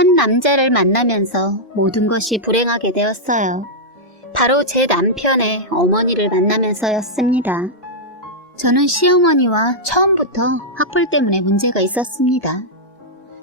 한 남자를 만나면서 모든 것이 불행하게 되었어요. 바로 제 남편의 어머니를 만나면서였습니다. 저는 시어머니와 처음부터 학벌 때문에 문제가 있었습니다.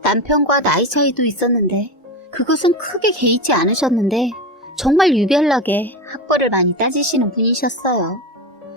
남편과 나이 차이도 있었는데 그것은 크게 개의치 않으셨는데 정말 유별나게 학벌을 많이 따지시는 분이셨어요.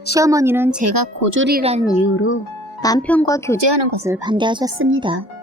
시어머니는 제가 고졸이라는 이유로 남편과 교제하는 것을 반대하셨습니다.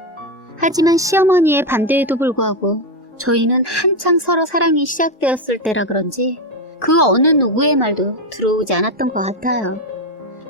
하지만 시어머니의 반대에도 불구하고 저희는 한창 서로 사랑이 시작되었을 때라 그런지 그 어느 누구의 말도 들어오지 않았던 것 같아요.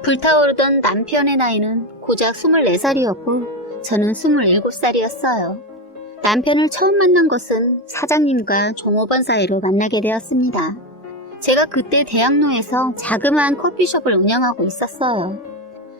불타오르던 남편의 나이는 고작 24살이었고 저는 27살이었어요. 남편을 처음 만난 것은 사장님과 종업원 사이로 만나게 되었습니다. 제가 그때 대학로에서 자그마한 커피숍을 운영하고 있었어요.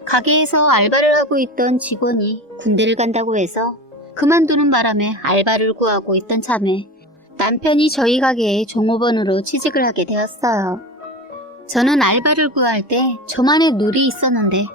가게에서 알바를 하고 있던 직원이 군대를 간다고 해서 그만두는 바람에 알바를 구하고 있던 참에 남편이 저희 가게에 종업원으로 취직을 하게 되었어요. 저는 알바를 구할 때 저만의 룰이 있었는데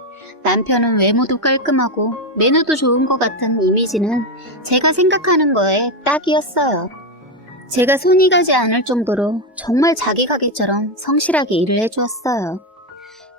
남편은 외모도 깔끔하고 매너도 좋은 것 같은 이미지는 제가 생각하는 거에 딱이었어요. 제가 손이 가지 않을 정도로 정말 자기 가게처럼 성실하게 일을 해주었어요.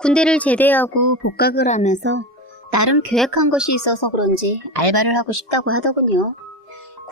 군대를 제대하고 복학을 하면서 나름 계획한 것이 있어서 그런지 알바를 하고 싶다고 하더군요.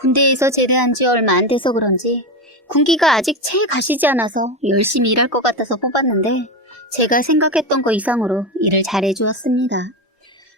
군대에서 제대한 지 얼마 안 돼서 그런지 군기가 아직 채 가시지 않아서 열심히 일할 것 같아서 뽑았는데 제가 생각했던 것 이상으로 일을 잘해주었습니다.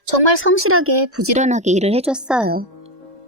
정말 성실하게 부지런하게 일을 해줬어요.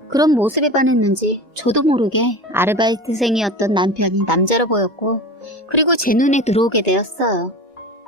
그런 모습에 반했는지 저도 모르게 아르바이트생이었던 남편이 남자로 보였고 그리고 제 눈에 들어오게 되었어요.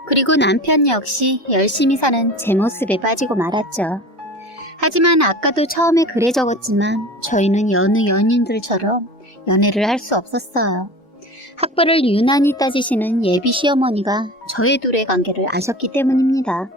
그리고 남편 역시 열심히 사는 제 모습에 빠지고 말았죠. 하지만 아까도 처음에 글에 적었지만 저희는 여느 연인들처럼 연애를 할 수 없었어요. 학벌을 유난히 따지시는 예비 시어머니가 저희 둘의 관계를 아셨기 때문입니다.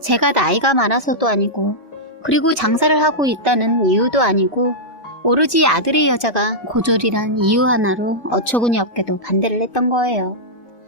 제가 나이가 많아서도 아니고 그리고 장사를 하고 있다는 이유도 아니고 오로지 아들의 여자가 고졸이란 이유 하나로 어처구니 없게도 반대를 했던 거예요.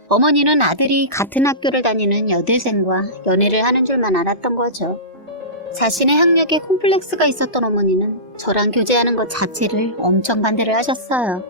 어머니는 아들이 같은 학교를 다니는 여대생과 연애를 하는 줄만 알았던 거죠. 자신의 학력에 콤플렉스가 있었던 어머니는 저랑 교제하는 것 자체를 엄청 반대를 하셨어요.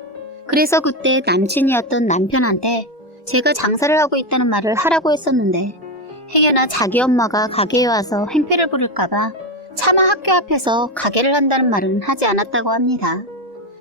그래서 그때 남친이었던 남편한테 제가 장사를 하고 있다는 말을 하라고 했었는데 행여나 자기 엄마가 가게에 와서 행패를 부릴까봐 차마 학교 앞에서 가게를 한다는 말은 하지 않았다고 합니다.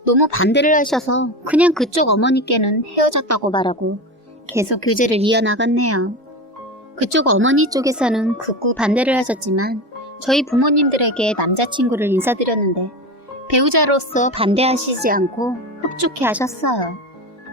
너무 반대를 하셔서 그냥 그쪽 어머니께는 헤어졌다고 말하고 계속 교제를 이어나갔네요. 그쪽 어머니 쪽에서는 극구 반대를 하셨지만 저희 부모님들에게 남자친구를 인사드렸는데 배우자로서 반대하시지 않고 흡족해 하셨어요.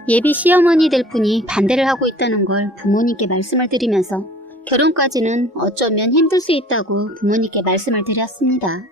예비 시어머니될 분이 반대를 하고 있다는 걸 부모님께 말씀을 드리면서 결혼까지는 어쩌면 힘들 수 있다고 부모님께 말씀을 드렸습니다.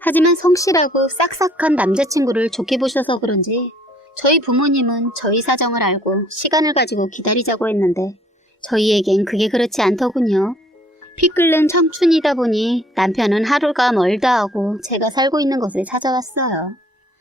하지만 성실하고 싹싹한 남자친구를 좋게 보셔서 그런지 저희 부모님은 저희 사정을 알고 시간을 가지고 기다리자고 했는데 저희에겐 그게 그렇지 않더군요. 피 끓는 청춘이다 보니 남편은 하루가 멀다 하고 제가 살고 있는 곳에 찾아왔어요.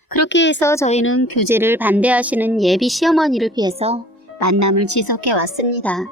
그렇게 해서 저희는 교제를 반대하시는 예비 시어머니를 피해서 만남을 지속해 왔습니다.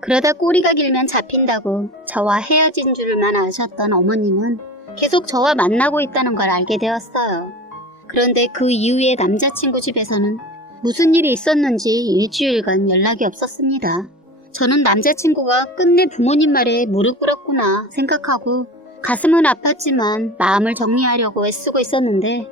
그러다 꼬리가 길면 잡힌다고 저와 헤어진 줄만 아셨던 어머님은 계속 저와 만나고 있다는 걸 알게 되었어요. 그런데 그 이후에 남자친구 집에서는 무슨 일이 있었는지 일주일간 연락이 없었습니다. 저는 남자친구가 끝내 부모님 말에 무릎 꿇었구나 생각하고 가슴은 아팠지만 마음을 정리하려고 애쓰고 있었는데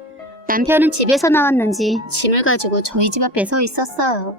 남편은 집에서 나왔는지 짐을 가지고 저희 집 앞에 서 있었어요.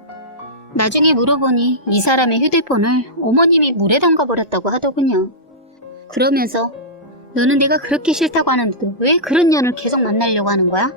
나중에 물어보니 이 사람의 휴대폰을 어머님이 물에 담가버렸다고 하더군요. 그러면서 너는 내가 그렇게 싫다고 하는데도 왜 그런 년을 계속 만나려고 하는 거야?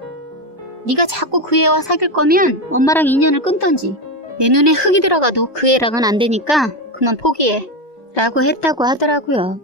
네가 자꾸 그 애와 사귈 거면 엄마랑 인연을 끊던지 내 눈에 흙이 들어가도 그 애랑은 안 되니까 그만 포기해 라고 했다고 하더라고요.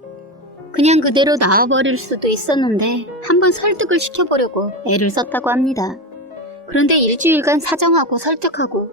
그냥 그대로 나와버릴 수도 있었는데 한번 설득을 시켜보려고 애를 썼다고 합니다. 그런데 일주일간 사정하고 설득하고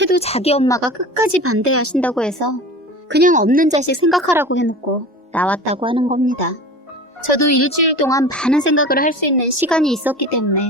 해도 자기 엄마가 끝까지 반대하신다고 해서 그냥 없는 자식 생각하라고 해놓고 나왔다고 하는 겁니다. 저도 일주일 동안 많은 생각을 할 수 있는 시간이 있었기 때문에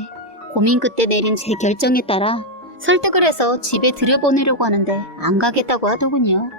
고민 끝에 내린 제 결정에 따라 설득을 해서 집에 들여보내려고 하는데 안 가겠다고 하더군요.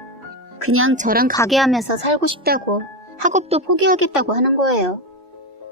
그냥 저랑 가게 하면서 살고 싶다고 학업도 포기하겠다고 하는 거예요.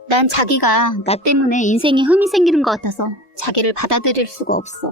난 자기가 나 때문에 인생에 흠이 생기는 것 같아서 자기를 받아들일 수가 없어.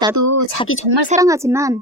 나도 자기 정말 사랑하지만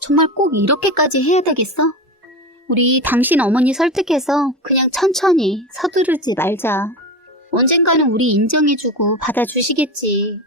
정말 꼭 이렇게까지 해야 되겠어? 우리 당신 어머니 설득해서 그냥 천천히 서두르지 말자. 언젠가는 우리 인정해주고 받아주시겠지.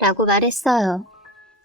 라고 말했어요.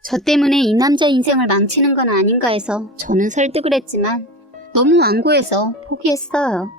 저 때문에 이 남자 인생을 망치는 건 아닌가 해서 저는 설득을 했지만 너무 완고해서 포기했어요.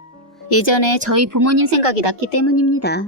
예전에 저희 부모님 생각이 났기 때문입니다.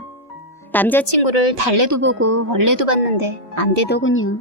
남자친구를 달래도 보고 원래도 봤는데 안 되더군요.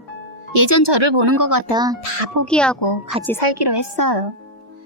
예전 저를 보는 것 같아 다 포기하고 같이 살기로 했어요.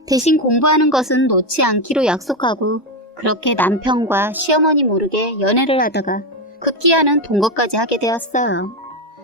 대신 공부하는 것은 놓지 않기로 약속하고 그렇게 남편과 시어머니 모르게 연애를 하다가 급기야는 동거까지 하게 되었어요.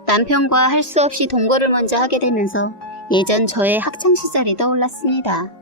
남편과 할 수 없이 동거를 먼저 하게 되면서 예전 저의 학창시절이 떠올랐습니다.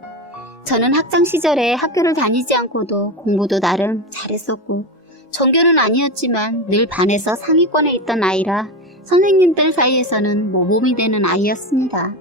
저는 학창시절에 학교를 다니지 않고도 공부도 나름 잘했었고 전교는 아니었지만 늘 반에서 상위권에 있던 아이라 선생님들 사이에서는 모범이 되는 아이였습니다.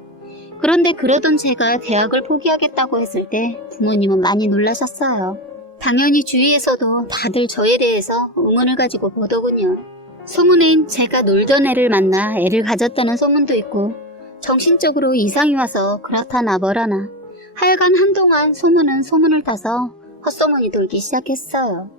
그런데 그러던 제가 대학을 포기하겠다고 했을 때 부모님은 많이 놀라셨어요. 당연히 주위에서도 다들 저에 대해서 의문을 가지고 보더군요. 소문엔 제가 놀던 애를 만나 애를 가졌다는 소문도 있고 정신적으로 이상이 와서 그렇다나 뭐라나 하여간 한동안 소문은 소문을 타서 헛소문이 돌기 시작했어요.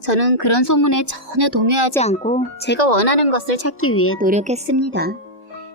저는 그런 소문에 전혀 동요하지 않고 제가 원하는 것을 찾기 위해 노력했습니다.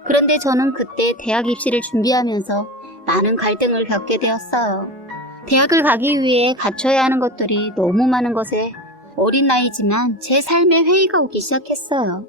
그런데 저는 그때 대학 입시를 준비하면서 많은 갈등을 겪게 되었어요. 대학을 가기 위해 갖춰야 하는 것들이 너무 많은 것에 어린 나이지만 제 삶에 회의가 오기 시작했어요.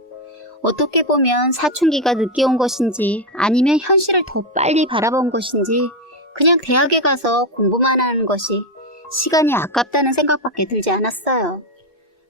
어떻게 보면 사춘기가 늦게 온 것인지 아니면 현실을 더 빨리 바라본 것인지 그냥 대학에 가서 공부만 하는 것이 시간이 아깝다는 생각밖에 들지 않았어요.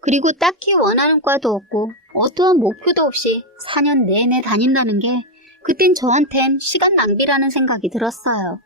그리고 딱히 원하는 과도 없고 어떠한 목표도 없이 4년 내내 다닌다는 게 그땐 저한텐 시간 낭비라는 생각이 들었어요.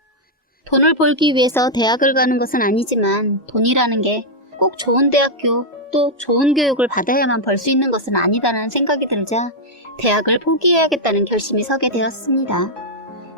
돈을 벌기 위해서 대학을 가는 것은 아니지만 돈이라는 게 꼭 좋은 대학교 또 좋은 교육을 받아야만 벌 수 있는 것은 아니다라는 생각이 들자 대학을 포기해야겠다는 결심이 서게 되었습니다.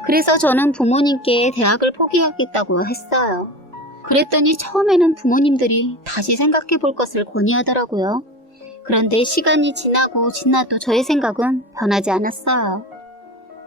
그래서 저는 부모님께 대학을 포기하겠다고 했어요. 그랬더니 처음에는 부모님들이 다시 생각해 볼 것을 권유하더라고요. 그런데 시간이 지나도 저의 생각은 변하지 않았어요.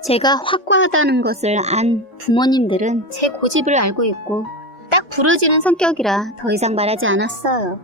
제가 확고하다는 것을 안 부모님들은 제 고집을 알고 있고 딱 부러지는 성격이라 더 이상 말하지 않았어요.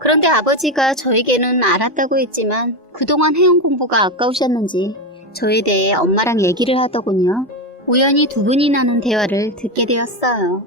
그런데 아버지가 저에게는 알았다고 했지만 그동안 해온 공부가 아까우셨는지 저에 대해 엄마랑 얘기를 하더군요. 우연히 두 분이 나눈 대화를 듣게 되었어요.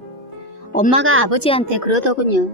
엄마가 아버지한테 그러더군요.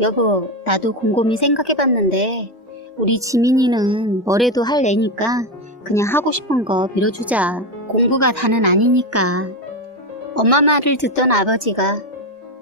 여보, 나도 곰곰이 생각해봤는데 우리 지민이는 뭐래도 할 애니까 그냥 하고 싶은 거 밀어주자. 공부가 다는 아니니까. 엄마 말을 듣던 아버지가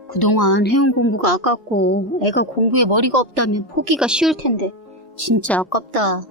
그동안 해온 공부가 아깝고 애가 공부에 머리가 없다면 포기가 쉬울 텐데 진짜 아깝다.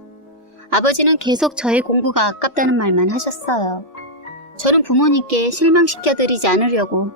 아버지는 계속 저의 공부가 아깝다는 말만 하셨어요. 저는 부모님께 실망시켜드리지 않으려고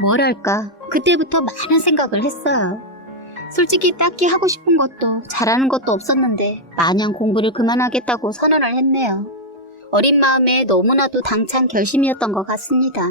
뭐랄까 그때부터 많은 생각을 했어요. 솔직히 딱히 하고 싶은 것도 잘하는 것도 없었는데 마냥 공부를 그만하겠다고 선언을 했네요. 어린 마음에 너무나도 당찬 결심이었던 것 같습니다.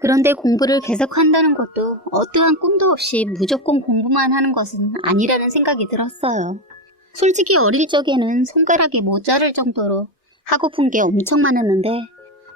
그런데 공부를 계속한다는 것도 어떠한 꿈도 없이 무조건 공부만 하는 것은 아니라는 생각이 들었어요. 솔직히 어릴 적에는 손가락이 모자랄 정도로 하고픈 게 엄청 많았는데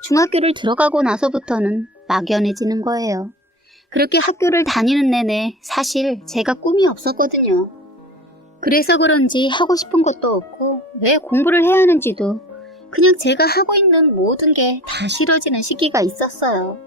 중학교를 들어가고 나서부터는 막연해지는 거예요. 그렇게 학교를 다니는 내내 사실 제가 꿈이 없었거든요. 그래서 그런지 하고 싶은 것도 없고 왜 공부를 해야 하는지도 그냥 제가 하고 있는 모든 게 다 싫어지는 시기가 있었어요.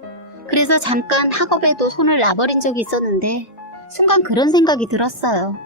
그래서 잠깐 학업에도 손을 놔버린 적이 있었는데 순간 그런 생각이 들었어요.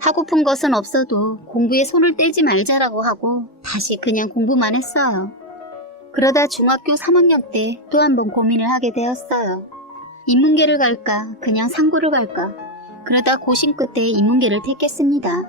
하고픈 것은 없어도 공부에 손을 떼지 말자라고 하고 다시 그냥 공부만 했어요. 그러다 중학교 3학년 때 또 한 번 고민을 하게 되었어요. 인문계를 갈까 그냥 상고를 갈까. 그러다 고심 끝에 인문계를 택했습니다.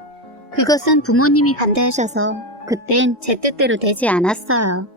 그것은 부모님이 반대하셔서 그땐 제 뜻대로 되지 않았어요.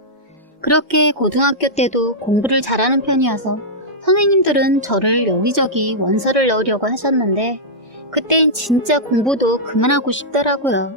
그렇게 고등학교 때도 공부를 잘하는 편이어서 선생님들은 저를 여기저기 원서를 넣으려고 하셨는데 그땐 진짜 공부도 그만하고 싶더라고요.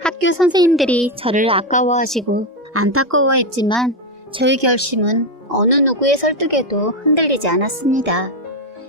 학교 선생님들이 저를 아까워하시고 안타까워했지만 저의 결심은 어느 누구의 설득에도 흔들리지 않았습니다.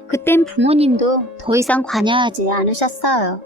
그땐 부모님도 더 이상 관여하지 않으셨어요.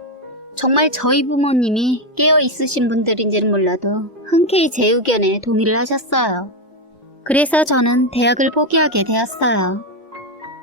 정말 저희 부모님이 깨어 있으신 분들인지는 몰라도 흔쾌히 제 의견에 동의를 하셨어요. 그래서 저는 대학을 포기하게 되었어요.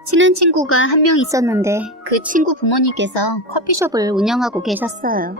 친한 친구가 한 명 있었는데 그 친구 부모님께서 커피숍을 운영하고 계셨어요.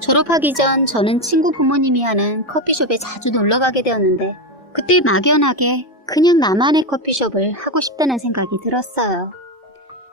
졸업하기 전 저는 친구 부모님이 하는 커피숍에 자주 놀러가게 되었는데 그때 막연하게 그냥 나만의 커피숍을 하고 싶다는 생각이 들었어요.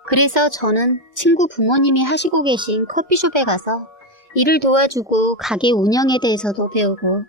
그래서 저는 친구 부모님이 하시고 계신 커피숍에 가서 일을 도와주고 가게 운영에 대해서도 배우고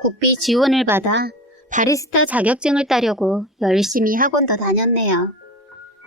국비 지원을 받아 바리스타 자격증을 따려고 열심히 학원도 다녔네요.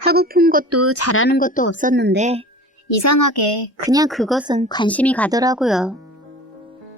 하고픈 것도 잘하는 것도 없었는데 이상하게 그냥 그것은 관심이 가더라고요.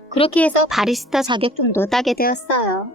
그렇게 해서 바리스타 자격증도 따게 되었어요.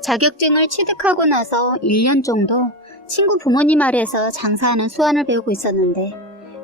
자격증을 취득하고 나서 1년 정도 친구 부모님 아래에서 장사하는 수완을 배우고 있었는데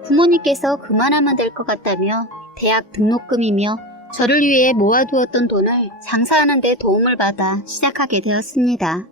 부모님께서 그만하면 될 것 같다며 대학 등록금이며 저를 위해 모아두었던 돈을 장사하는 데 도움을 받아 시작하게 되었습니다.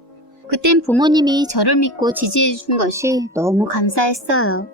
그땐 부모님이 저를 믿고 지지해 준 것이 너무 감사했어요.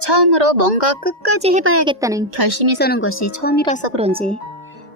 처음으로 뭔가 끝까지 해봐야겠다는 결심이 서는 것이 처음이라서 그런지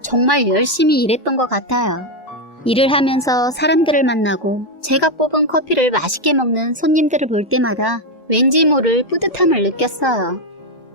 정말 열심히 일했던 것 같아요. 일을 하면서 사람들을 만나고 제가 뽑은 커피를 맛있게 먹는 손님들을 볼 때마다 왠지 모를 뿌듯함을 느꼈어요.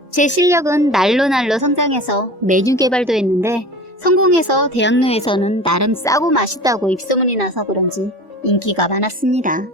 제 실력은 날로 성장해서 메뉴 개발도 했는데 성공해서 대학로에서는 나름 싸고 맛있다고 입소문이 나서 그런지 인기가 많았습니다.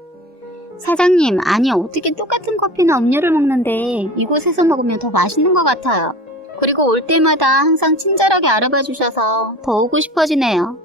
사장님, 아니 어떻게 똑같은 커피나 음료를 먹는데 이곳에서 먹으면 더 맛있는 것 같아요. 그리고 올 때마다 항상 친절하게 알아봐 주셔서 더 오고 싶어지네요.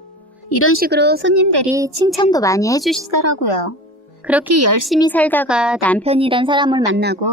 이런 식으로 손님들이 칭찬도 많이 해주시더라고요. 그렇게 열심히 살다가 남편이란 사람을 만나고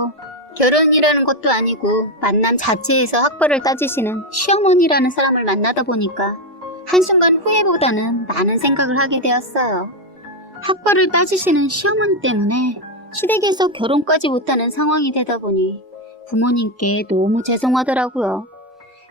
결혼이라는 것도 아니고 만남 자체에서 학벌을 따지시는 시어머니라는 사람을 만나다 보니까 한순간 후회보다는 많은 생각을 하게 되었어요. 학벌을 따지시는 시어머니 때문에 시댁에서 결혼까지 못하는 상황이 되다 보니 부모님께 너무 죄송하더라고요.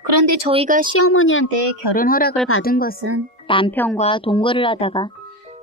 그런데 저희가 시어머니한테 결혼 허락을 받은 것은 남편과 동거를 하다가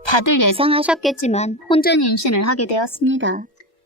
다들 예상하셨겠지만 혼전 임신을 하게 되었습니다.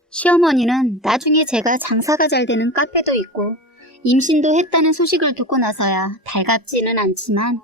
시어머니는 나중에 제가 장사가 잘 되는 카페도 있고 임신도 했다는 소식을 듣고 나서야 달갑지는 않지만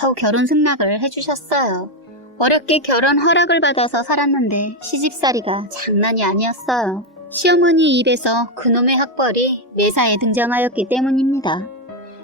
겨우 결혼 승낙을 해주셨어요. 어렵게 결혼 허락을 받아서 살았는데 시집살이가 장난이 아니었어요. 시어머니 입에서 그놈의 학벌이 매사에 등장하였기 때문입니다.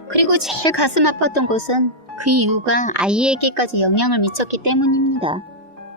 그리고 제일 가슴 아팠던 것은 그 이유가 아이에게까지 영향을 미쳤기 때문입니다.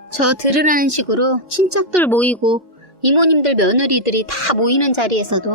저 들으라는 식으로 친척들 모이고 이모님들 며느리들이 다 모이는 자리에서도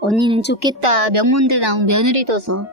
언니는 좋겠다 명문대 나온 며느리 둬서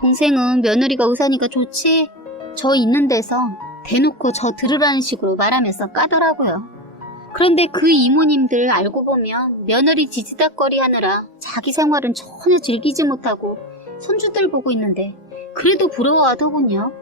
동생은 며느리가 우선이가 좋지? 저 있는 데서 대놓고 저 들으라는 식으로 말하면서 까더라고요. 그런데 그 이모님들 알고 보면 며느리 지지닥거리 하느라 자기 생활은 전혀 즐기지 못하고 손주들 보고 있는데 그래도 부러워하더군요.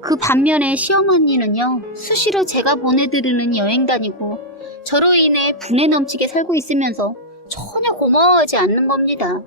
그 반면에 시어머니는요, 수시로 제가 보내드리는 여행 다니고 저로 인해 분에 넘치게 살고 있으면서 전혀 고마워하지 않는 겁니다.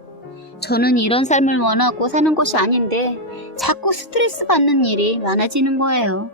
저는 이런 삶을 원하고 사는 것이 아닌데 자꾸 스트레스 받는 일이 많아지는 거예요.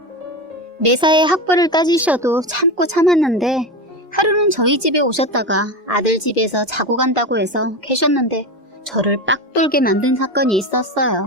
매사에 학벌을 따지셔도 참고 참았는데 하루는 저희 집에 오셨다가 아들 집에서 자고 간다고 해서 계셨는데 저를 빡돌게 만든 사건이 있었어요.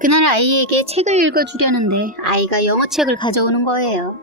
그날 아이에게 책을 읽어주려는데 아이가 영어책을 가져오는 거예요.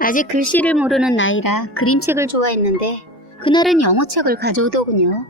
아직 글씨를 모르는 나이라 그림책을 좋아했는데 그날은 영어책을 가져오더군요.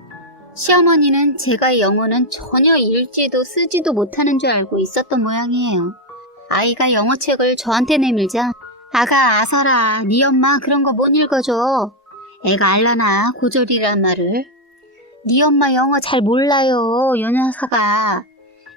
시어머니는 제가 영어는 전혀 읽지도 쓰지도 못하는 줄 알고 있었던 모양이에요. 아이가 영어책을 저한테 내밀자 아가 아서라 네 엄마 그런 거 못 읽어줘. 애가 알라나 고졸이란 말을. 네 엄마 영어 잘 몰라요 요 녀석아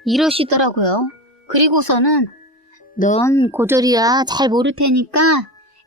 이러시더라고요. 그리고서는 넌 고졸이라 잘 모를 테니까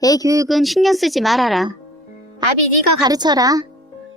애 교육은 신경 쓰지 말아라. 아비 네가 가르쳐라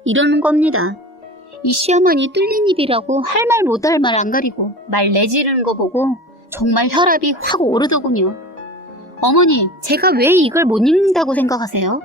이러는 겁니다. 이 시어머니 뚫린 입이라고 할 말 못할 말 안 가리고 말 내지르는 거 보고 정말 혈압이 확 오르더군요. 어머니 제가 왜 이걸 못 읽는다고 생각하세요?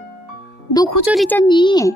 너 고졸이잖니.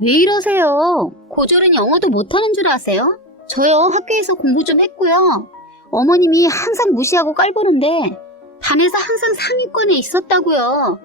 왜 이러세요? 고졸은 영어도 못하는 줄 아세요? 저요 학교에서 공부 좀 했고요. 어머님이 항상 무시하고 깔보는데 반에서 항상 상위권에 있었다고요.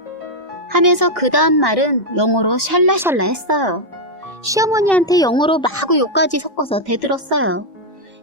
하면서 그 다음 말은 영어로 샬라샬라 했어요. 시어머니한테 영어로 마구 욕까지 섞어서 대들었어요.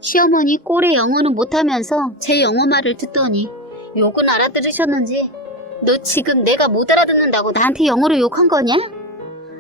시어머니 꼴의 영어는 못하면서 제 영어 말을 듣더니 욕은 알아들으셨는지 너 지금 내가 못 알아듣는다고 나한테 영어로 욕한 거냐?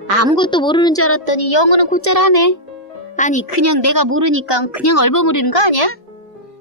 아무것도 모르는 줄 알았더니 영어는 곧잘 하네. 아니 그냥 내가 모르니까 그냥 얼버무리는 거 아니야?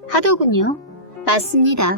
하더군요. 맞습니다.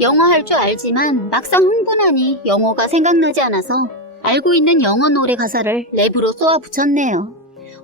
영어 할 줄 알지만 막상 흥분하니 영어가 생각나지 않아서 알고 있는 영어 노래 가사를 랩으로 쏘아 붙였네요.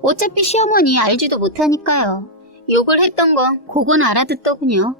어차피 시어머니 알지도 못하니까요. 욕을 했던 건 그건 알아듣더군요.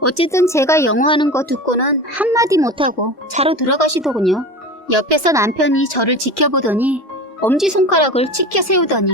어쨌든 제가 영어 하는 거 듣고는 한마디 못하고 자러 들어가시더군요. 옆에서 남편이 저를 지켜보더니 엄지손가락을 치켜 세우더니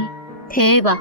대박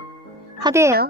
하대요.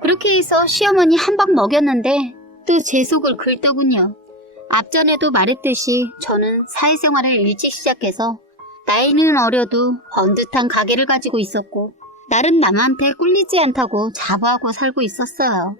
그렇게 해서 시어머니 한 방 먹였는데 또 제 속을 긁더군요. 앞전에도 말했듯이 저는 사회생활을 일찍 시작해서 나이는 어려도 번듯한 가게를 가지고 있었고 나름 남한테 꿀리지 않다고 자부하고 살고 있었어요.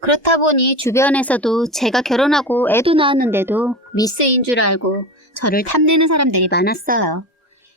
그렇다 보니 주변에서도 제가 결혼하고 애도 낳았는데도 미스인 줄 알고 저를 탐내는 사람들이 많았어요.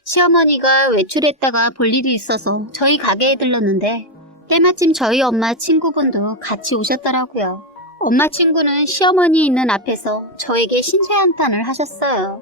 시어머니가 외출했다가 볼 일이 있어서 저희 가게에 들렀는데 때마침 저희 엄마 친구분도 같이 오셨더라고요. 엄마 친구는 시어머니 있는 앞에서 저에게 신세한탄을 하셨어요.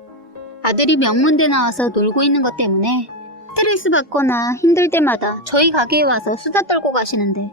아들이 명문대 나와서 놀고 있는 것 때문에 스트레스 받거나 힘들 때마다 저희 가게에 와서 수다 떨고 가시는데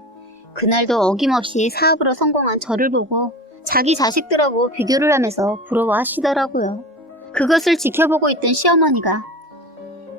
그날도 어김없이 사업으로 성공한 저를 보고 자기 자식들하고 비교를 하면서 부러워하시더라고요. 그것을 지켜보고 있던 시어머니가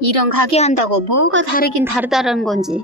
이런 가게 한다고 뭐가 다르긴 다르다라는 건지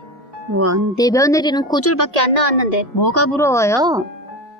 우와 내 며느리는 고졸밖에 안 나왔는데 뭐가 부러워요?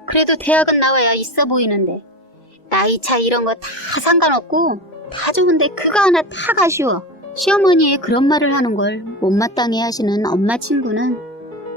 그래도 대학은 나와야 있어 보이는데 나이 차 이런 거 다 상관없고 다 좋은데 그거 하나 다 아쉬워. 시어머니의 그런 말을 하는 걸 못마땅해 하시는 엄마 친구는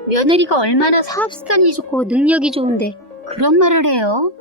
며느리가 얼마나 사업수단이 좋고 능력이 좋은데 그런 말을 해요?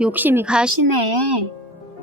욕심이 가시네.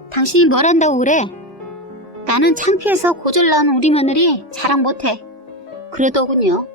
당신이 뭘 한다고 그래? 나는 창피해서 고졸 나온 우리 며느리 자랑 못해. 그러더군요.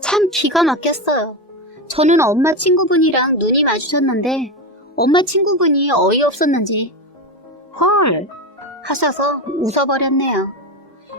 참 기가 막혔어요. 저는 엄마 친구분이랑 눈이 마주쳤는데 엄마 친구분이 어이없었는지 헐 하셔서 웃어버렸네요.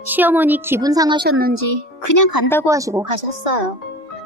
시어머니 기분 상하셨는지 그냥 간다고 하시고 가셨어요.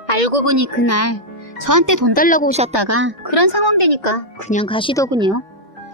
알고 보니 그날 저한테 돈 달라고 오셨다가 그런 상황 되니까 그냥 가시더군요.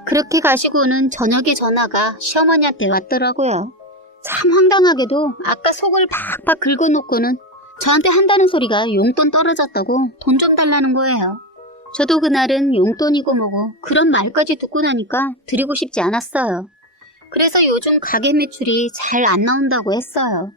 그렇게 가시고는 저녁에 전화가 시어머니한테 왔더라고요. 참 황당하게도 아까 속을 팍팍 긁어놓고는 저한테 한다는 소리가 용돈 떨어졌다고 돈 좀 달라는 거예요. 저도 그날은 용돈이고 뭐고 그런 말까지 듣고 나니까 드리고 싶지 않았어요. 그래서 요즘 가게 매출이 잘 안 나온다고 했어요.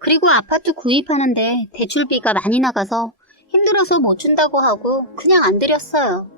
그리고 아파트 구입하는데 대출비가 많이 나가서 힘들어서 못 준다고 하고 그냥 안 드렸어요.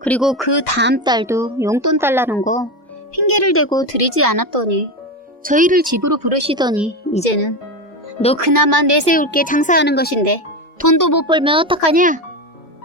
그리고 그 다음 달도 용돈 달라는 거 핑계를 대고 드리지 않았더니 저희를 집으로 부르시더니 이제는 너 그나마 내세울게 장사하는 것인데 돈도 못 벌면 어떡하냐?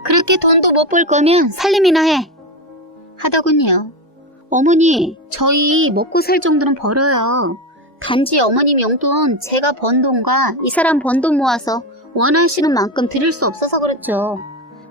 그렇게 돈도 못 벌 거면 살림이나 해. 하더군요. 어머니, 저희 먹고 살 정도는 벌어요. 단지 어머님 용돈 제가 번 돈과 이 사람 번 돈 모아서 원하시는 만큼 드릴 수 없어서 그렇죠.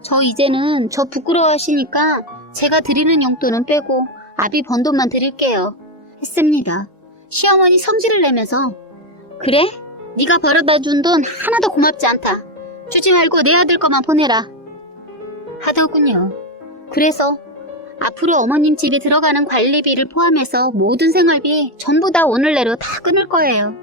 저 이제는 저 부끄러워하시니까 제가 드리는 용돈은 빼고 아비 번 돈만 드릴게요. 했습니다. 시어머니 성질을 내면서 그래? 네가 벌어다 준 돈 하나도 고맙지 않다. 주지 말고 내 아들 거만 보내라. 하더군요. 그래서 앞으로 어머님 집에 들어가는 관리비를 포함해서 모든 생활비 전부 다 오늘 내로 다 끊을 거예요.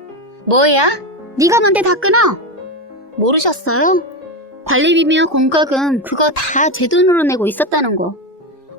뭐야? 네가 뭔데 다 끊어? 모르셨어요? 관리비며 공과금 그거 다 제 돈으로 내고 있었다는 거.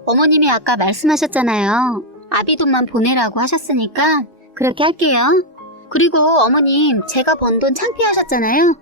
어머님이 아까 말씀하셨잖아요. 아비 돈만 보내라고 하셨으니까 그렇게 할게요. 그리고 어머님 제가 번 돈 창피하셨잖아요.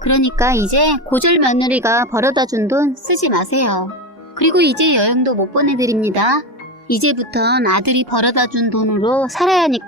그러니까 이제 고졸 며느리가 벌어다 준 돈 쓰지 마세요. 그리고 이제 여행도 못 보내드립니다. 이제부턴 아들이 벌어다 준 돈으로 살아야 하니까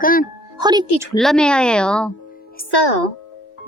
허리띠 졸라 매야 해요. 했어요.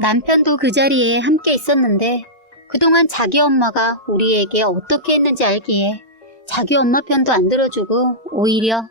남편도 그 자리에 함께 있었는데 그동안 자기 엄마가 우리에게 어떻게 했는지 알기에 자기 엄마 편도 안 들어주고 오히려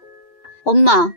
엄마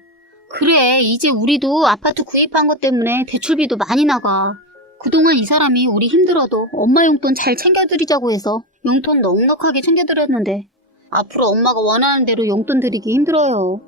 그래 이제 우리도 아파트 구입한 것 때문에 대출비도 많이 나가. 그동안 이 사람이 우리 힘들어도 엄마 용돈 잘 챙겨드리자고 해서 용돈 넉넉하게 챙겨드렸는데 앞으로 엄마가 원하는 대로 용돈 드리기 힘들어요.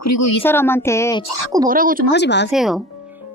그리고 이 사람한테 자꾸 뭐라고 좀 하지 마세요.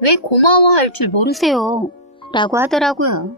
왜 고마워할 줄 모르세요? 라고 하더라고요.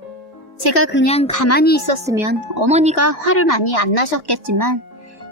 제가 그냥 가만히 있었으면 어머니가 화를 많이 안 나셨겠지만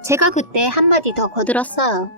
제가 그때 한마디 더 거들었어요.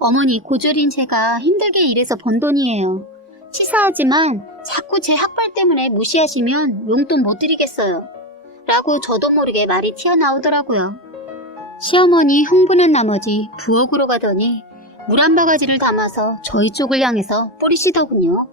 어머니, 고졸인 제가 힘들게 일해서 번 돈이에요. 치사하지만 자꾸 제 학벌 때문에 무시하시면 용돈 못 드리겠어요. 라고 저도 모르게 말이 튀어나오더라고요. 시어머니 흥분한 나머지 부엌으로 가더니 물 한 바가지를 담아서 저희 쪽을 향해서 뿌리시더군요.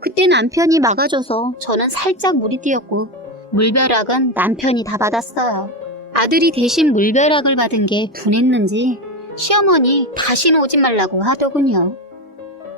그때 남편이 막아줘서 저는 살짝 물이 띄었고 물벼락은 남편이 다 받았어요. 아들이 대신 물벼락을 받은 게 분했는지 시어머니 다시는 오지 말라고 하더군요.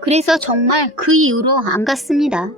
그래서 정말 그 이후로 안 갔습니다.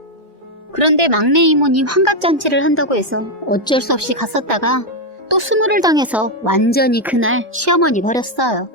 그런데 막내 이모님 환갑잔치를 한다고 해서 어쩔 수 없이 갔었다가 또 스물을 당해서 완전히 그날 시어머니 버렸어요.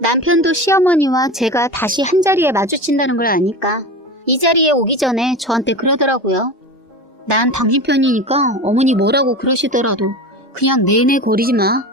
남편도 시어머니와 제가 다시 한자리에 마주친다는 걸 아니까 이 자리에 오기 전에 저한테 그러더라고요. 난 당신 편이니까 어머니 뭐라고 그러시더라도 그냥 내내 거리지 마.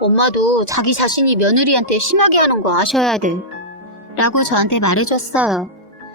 엄마도 자기 자신이 며느리한테 심하게 하는 거 아셔야 돼. 라고 저한테 말해줬어요.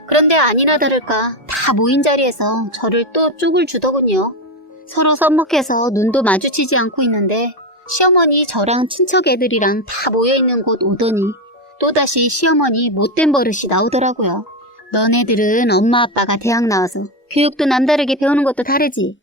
그런데 아니나 다를까 다 모인 자리에서 저를 또 쪽을 주더군요. 서로 썸먹해서 눈도 마주치지 않고 있는데 시어머니 저랑 친척 애들이랑 다 모여있는 곳 오더니 또다시 시어머니 못된 버릇이 나오더라고요. 너네들은 엄마 아빠가 대학 나와서 교육도 남다르게 배우는 것도 다르지.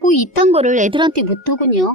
뭐 이딴 거를 애들한테 묻더군요.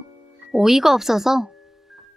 어이가 없어서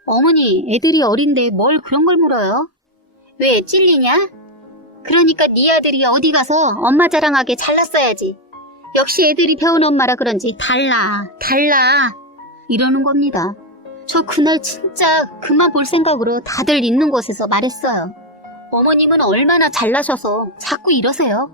어머니, 애들이 어린데 뭘 그런 걸 물어요? 왜 찔리냐? 그러니까 네 아들이 어디 가서 엄마 자랑하게 잘났어야지. 역시 애들이 배운 엄마라 그런지 달라 이러는 겁니다. 저 그날 진짜 그만 볼 생각으로 다들 있는 곳에서 말했어요. 어머님은 얼마나 잘나셔서 자꾸 이러세요?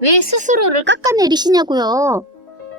왜 스스로를 깎아내리시냐고요.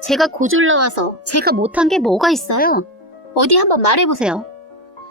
제가 고졸 나와서 제가 못한 게 뭐가 있어요? 어디 한번 말해보세요.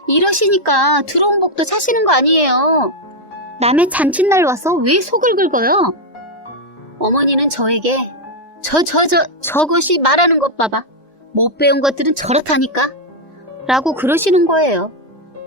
이러시니까 들어온 복도 차시는 거 아니에요. 남의 잔칫날 와서 왜 속을 긁어요? 어머니는 저에게 저것이 말하는 것 봐봐. 못 배운 것들은 저렇다니까? 라고 그러시는 거예요.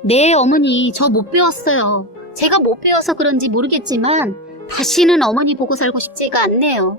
네, 어머니, 저 못 배웠어요. 제가 못 배워서 그런지 모르겠지만 다시는 어머니 보고 살고 싶지가 않네요.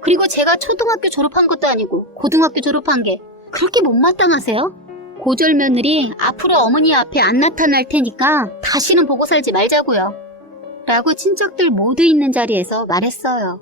그리고 제가 초등학교 졸업한 것도 아니고 고등학교 졸업한 게 그렇게 못마땅하세요? 고졸 며느리 앞으로 어머니 앞에 안 나타날 테니까 다시는 보고 살지 말자고요. 라고 친척들 모두 있는 자리에서 말했어요.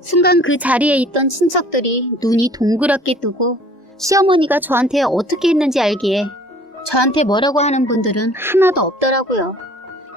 순간 그 자리에 있던 친척들이 눈이 동그랗게 뜨고 시어머니가 저한테 어떻게 했는지 알기에 저한테 뭐라고 하는 분들은 하나도 없더라고요.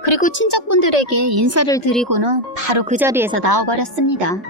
그리고 친척분들에게 인사를 드리고는 바로 그 자리에서 나와버렸습니다.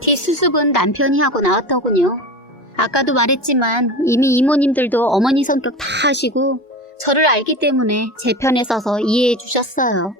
뒷수습은 남편이 하고 나왔더군요. 아까도 말했지만 이미 이모님들도 어머니 성격 다 아시고 저를 알기 때문에 제 편에 서서 이해해 주셨어요.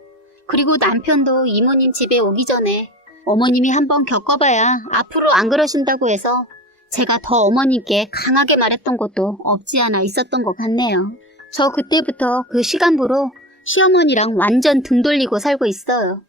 그리고 남편도 이모님 집에 오기 전에 어머님이 한번 겪어봐야 앞으로 안 그러신다고 해서 제가 더 어머님께 강하게 말했던 것도 없지 않아 있었던 것 같네요. 저 그때부터 그 시간부로 시어머니랑 완전 등 돌리고 살고 있어요.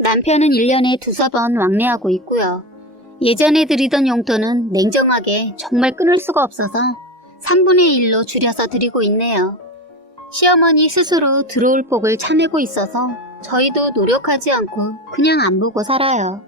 남편은 1년에 2-3번 왕래하고 있고요. 예전에 드리던 용돈은 냉정하게 정말 끊을 수가 없어서 3분의 1로 줄여서 드리고 있네요. 시어머니 스스로 들어올 복을 차내고 있어서 저희도 노력하지 않고 그냥 안 보고 살아요.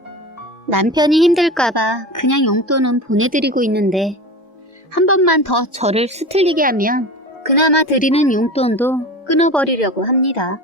남편이 힘들까봐 그냥 용돈은 보내드리고 있는데 한 번만 더 저를 수틀리게 하면 그나마 드리는 용돈도 끊어버리려고 합니다.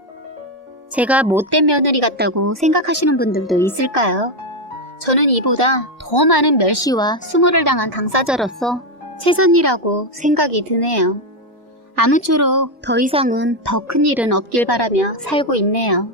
제가 못된 며느리 같다고 생각하시는 분들도 있을까요? 저는 이보다 더 많은 멸시와 수모를 당한 당사자로서 최선이라고 생각이 드네요. 아무쪼록 더 이상은 더 큰 일은 없길 바라며 살고 있네요.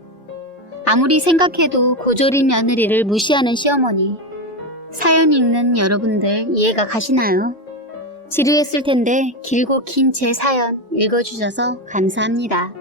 아무리 생각해도 고졸인 며느리를 무시하는 시어머니. 사연 읽는 여러분들 이해가 가시나요? 지루했을 텐데 길고 긴 제 사연 읽어주셔서 감사합니다.